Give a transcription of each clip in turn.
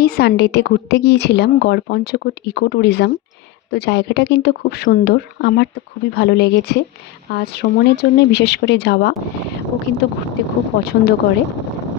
এই সানডেতে ঘুরতে গিয়েছিলাম গড়পঞ্চকোট ইকো ট্যুরিজম। তো জায়গাটা কিন্তু খুব সুন্দর, আমার তো খুবই ভালো লেগেছে। আর শ্রমণের জন্য বিশেষ করে যাওয়া, ও কিন্তু ঘুরতে খুব পছন্দ করে,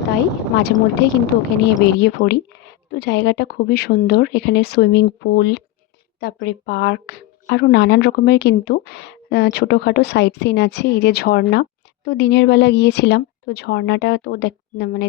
তাই মাঝে মধ্যেই কিন্তু ওকে নিয়ে বেরিয়ে পড়ি। তো জায়গাটা খুবই সুন্দর, এখানে সুইমিং পুল, তারপরে পার্ক, আরও নানান রকমের কিন্তু ছোটোখাটো সাইট সিন আছে, এই যে ঝর্ণা। তো দিনের বেলা গিয়েছিলাম, তো ঝর্ণাটা তো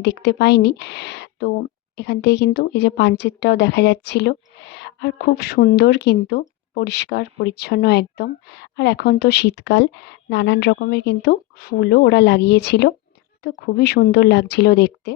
দেখতে পাইনি। তো এখান থেকে কিন্তু এই যে পাঞ্চেতটাও দেখা যাচ্ছিল। আর খুব সুন্দর কিন্তু, পরিষ্কার পরিচ্ছন্ন একদম। আর এখন তো শীতকাল, নানান রকমের কিন্তু ফুলও ওরা লাগিয়েছিল। তো খুবই সুন্দর লাগছিল দেখতে।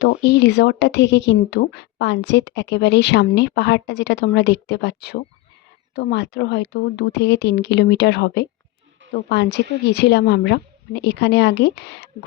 তো এই রিসর্টটা থেকে কিন্তু পাঞ্চেত একেবারেই সামনে, পাহাড়টা যেটা তোমরা দেখতে পাচ্ছ। তো মাত্র হয়তো 2 থেকে 3 কিলোমিটার হবে। তো পাঞ্চেতও গিয়েছিলাম আমরা, মানে এখানে আগে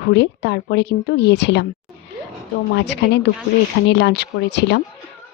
ঘুরে তারপরে কিন্তু গিয়েছিলাম। তো মাঝখানে দুপুরে এখানে লাঞ্চ করেছিলাম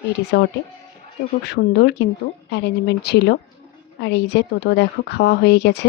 এই রিসর্টে। তো খুব সুন্দর কিন্তু অ্যারেঞ্জমেন্ট ছিল। আর এই যে তোতো দেখো খাওয়া হয়ে গেছে,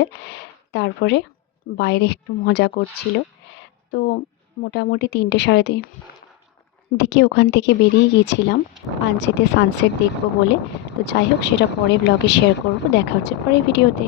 তারপরে বাইরে একটু মজা করছিল। তো মোটামুটি 3টে সাড়ে 3 দিকে ওখান থেকে বেরিয়ে গিয়েছিলাম পাঞ্চেতে সানসেট দেখবো বলে। তো যাই হোক, সেটা পরে ব্লগে শেয়ার করব। দেখা হচ্ছে পরের ভিডিওতে।